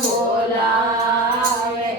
બોલાવે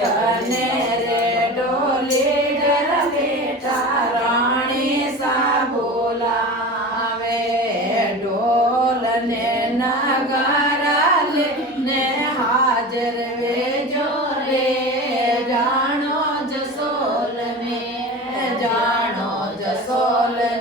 તને રે ડોલી ડર બેટા રાણી સા બોલાવે ઢોલ ને નગારા ને હાજર વેજો રે જાણો જસોલ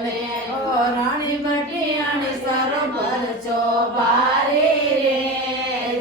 મે ઓ રાણી મટિયાણી સરોવર ચોબારી રે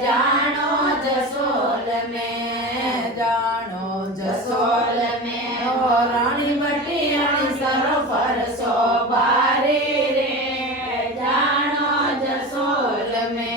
જાણો જસોલ મે ઓ રાણી મટિયાણી સરોવર ચોબારી રે જાણો જસોલ મે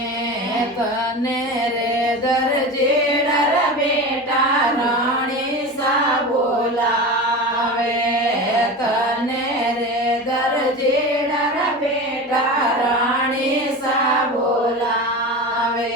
તને રે દરજીડર બેટા રાણી સા બોલાવે તને રે દરજીડર બેટા રાણી સા બોલાવે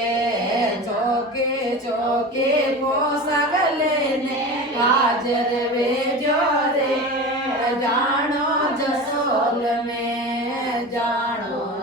ચોકે ચોકે પોસગ લેને હાજર વેજો રે જાણો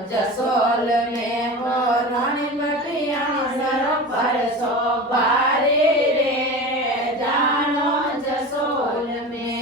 જસોલ મે ઓ રાણી મટિયાણી સરોવર ચોબારી રે જાણો જસોલ મે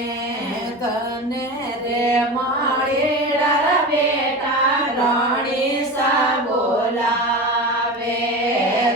તને રે માળીડર બેટા રાણી સા બોલાવે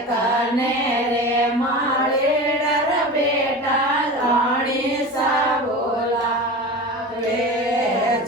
તને રે માળીડર બેટા રાણી સા બોલાવે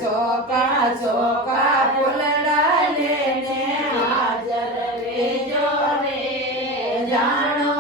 ચોકા ચોકા ફૂલડા લેને હાજર વેજો રે જાણો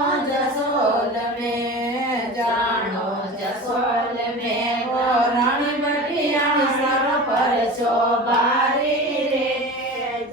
જસોલ મે ઓ રાણી મટિયાણી સરોવર ચોબારી રે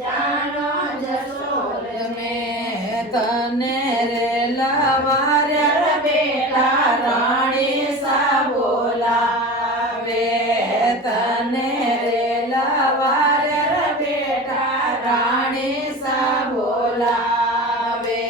જાણો જસોલ મે તને રે લવાર્યર બેટા રાણી સા બોલાવે તને રે લવાર્યર બેટા રાણી સા બોલાવે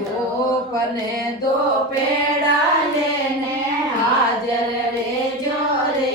ધૂપ ને દો પેડા લેને હાજર રેજો રે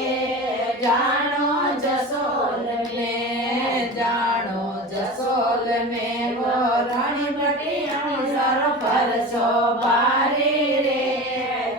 જાણો જસોલ મે ઓ રાણી મટિયાણી સરોવર ચોબારી રે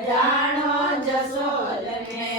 જાણો જસોલ મે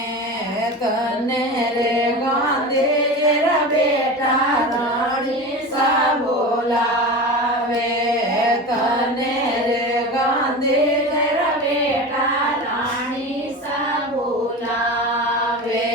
તને રે ગાંધીર બેટા રાણી સા બોલાવે તને રે ગાંધીર બેટા રાણી સા બોલાવે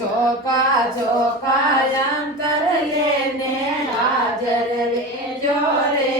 ચોકા ચોકા અંતર લેને હાજર વેજો રે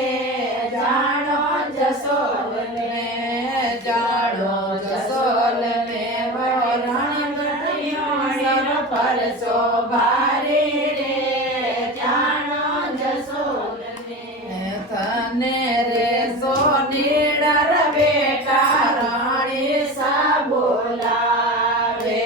જાણો જસોલ મે ઓ રાણી મટિયાણી સરોવર ચોબારી રે જાણો જસોલ મે તને રે સોનીડર બેટા રાણી સા બોલાવે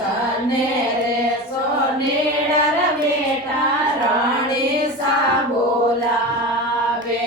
તને રે સોનીડર બેટા રાણી સા બોલાવે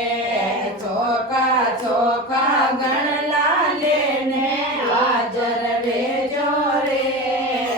ચોકા ચોકા ગણલા લેને હાજર વેજો રે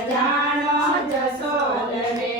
જાણો જસોલ મે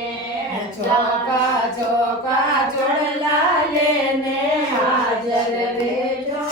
ચોકા ચોકા ચોડલા લેને હાજર વેજો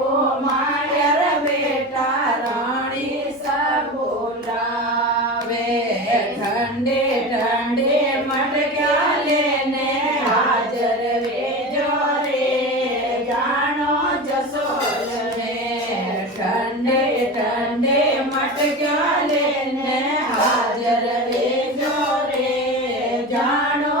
ठंडे मटक्या लेने हाजर रेजो रे जानो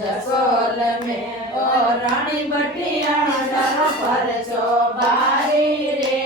जसोल में ओ रानी बटिया सर पर शोभारी रे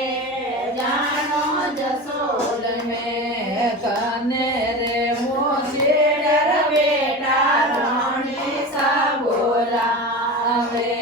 जानो जसोल में कने रे मोचे डर बेटा रानी सा बोलावे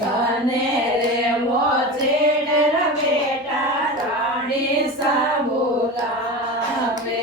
कने रे मोचे डर बेटा रानी सा बोलावे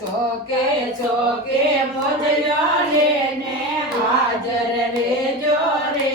ચોકે ચોકે મોજલો લેને હાજર રેજો રે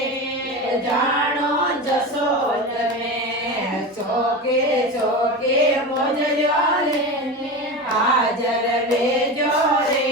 જાણો જસોલ મેં ચોકે ચોકે મોજલો લેને હાજર રેજો રે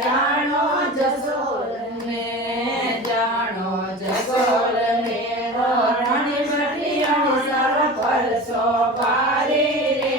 જાણો જસોલ મેં જાણો જસોલ મેં રાણી બટિયા સર પર શોભારી રે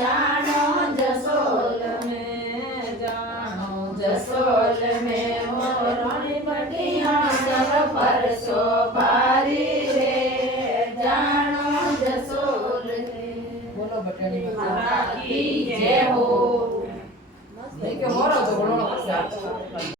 જાણો જસોલ जसोल में हो रानी बटिया सर पर शोभारी रे जानो जसोल बोलो बटनी माता की जय।